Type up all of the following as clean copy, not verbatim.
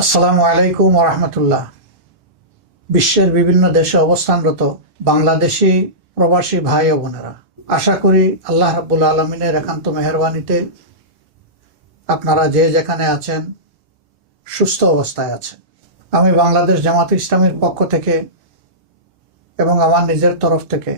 আসসালামু আলাইকুম রহমতুল্লাহ। বিশ্বের বিভিন্ন দেশে অবস্থানরত বাংলাদেশি প্রবাসী ভাই ও বোনেরা, আশা করি আল্লাহ রাব্বুল আলমিনের একান্ত মেহরবানিতে আপনারা যে যেখানে আছেন সুস্থ অবস্থায় আছেন। আমি বাংলাদেশ জামাত ইসলামীর পক্ষ থেকে এবং আমার নিজের তরফ থেকে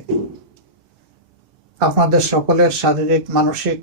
আপনাদের সকলের শারীরিক মানসিক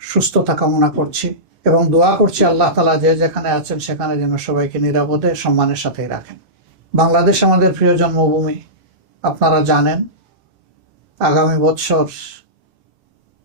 সুস্থতা কামনা করছি এবং দোয়া করছি আল্লাহ তাআলা যে যেখানে আছেন সেখানে যেন সবাইকে নিরাপদে সম্মানের সাথেই রাখেন। বাংলাদেশ আমাদের প্রিয় জন্মভূমি। আপনারা জানেন আগামী বছর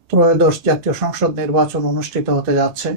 ত্রয়োদশ জাতীয় সংসদ নির্বাচন অনুষ্ঠিত হতে যাচ্ছে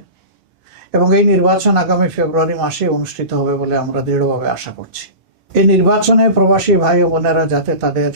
এবং এই নির্বাচন আগামী ফেব্রুয়ারি মাসে অনুষ্ঠিত হবে বলে আমরা দৃঢ়ভাবে আশা করছি। এই নির্বাচনে প্রবাসী ভাই ও বোনেরা যাতে তাদের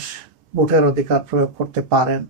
ভোটের অধিকার প্রয়োগ করতে পারেন,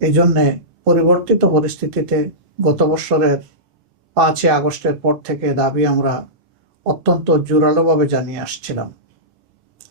এই জন্যে পরিবর্তিত পরিস্থিতিতে গত বছরের 5 আগস্টের পর থেকে দাবি আমরা অত্যন্ত জোরালোভাবে জানিয়ে আসছিলাম।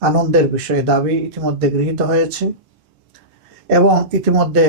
আনন্দের বিষয়ে দাবি ইতিমধ্যে গৃহীত হয়েছে এবং ইতিমধ্যে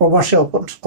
প্রবাসে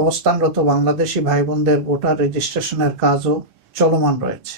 অবস্থানরত বাংলাদেশি ভাই বোনদের ভোটার রেজিস্ট্রেশনের কাজও চলমান রয়েছে।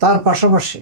তার পাশাপাশি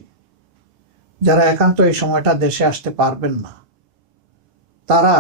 যারা একান্ত এই সময়টা দেশে আসতে পারবেন না, তারা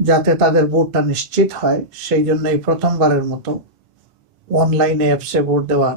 যাতে তাদের ভোটটা নিশ্চিত হয় সেই জন্য এই প্রথমবারের মতো অনলাইনে অ্যাপসে ভোট দেওয়ার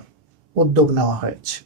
উদ্যোগ নেওয়া হয়েছে।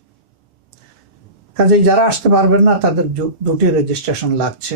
কাজেই যারা আসতে পারবেন না তাদের দুটি রেজিস্ট্রেশন লাগছে,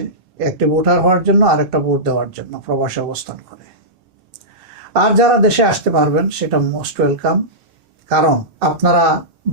একটি ভোটার হওয়ার জন্য আর একটা ভোট দেওয়ার জন্য প্রবাসে অবস্থান করে। আর যারা দেশে আসতে পারবেন সেটা মোস্ট ওয়েলকাম, কারণ আপনারা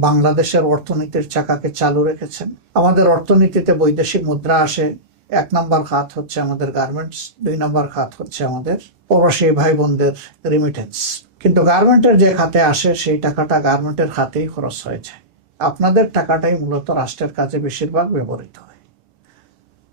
বাংলাদেশের অর্থনীতির চাকাকে চালু রেখেছেন। আমাদের অর্থনীতিতে বৈদেশিক মুদ্রা আসে, 1 নম্বর খাত হচ্ছে আমাদের গার্মেন্টস, 2 নম্বর খাত হচ্ছে আমাদের প্রবাসী ভাই বোনদের রিমিটেন্স। কিন্তু গার্মেন্টের যে খাতে আসে সেই টাকাটা গার্মেন্টের খাতেই খরচ হয়ে যায়। আপনাদের টাকাটাই মূলত রাষ্ট্রের কাজে বেশিরভাগ ব্যবহৃত হয়।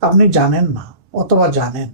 আপনি জানেন না অথবা জানেন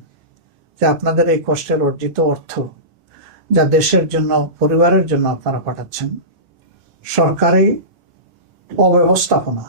যে আপনাদের এই কষ্টের অর্জিত অর্থ যা দেশের জন্য, পরিবারের জন্য আপনারা পাঠাচ্ছেন, সরকারি অব্যবস্থাপনা,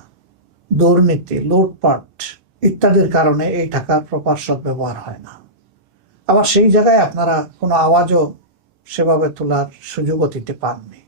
দুর্নীতি, লুটপাট ইত্যাদির কারণে এই টাকার প্রপার সদ্ব্যবহার হয় না। আবার সেই জায়গায় আপনারা কোনো আওয়াজও সেভাবে তোলার সুযোগও দিতে পাননি।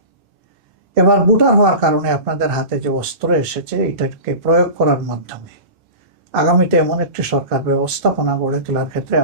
এবার ভোটার হওয়ার কারণে আপনাদের হাতে যে অস্ত্র এসেছে এটাকে প্রয়োগ করার মাধ্যমে আগামীতে এমন একটি সরকার ব্যবস্থাপনা গড়ে তোলার ক্ষেত্রে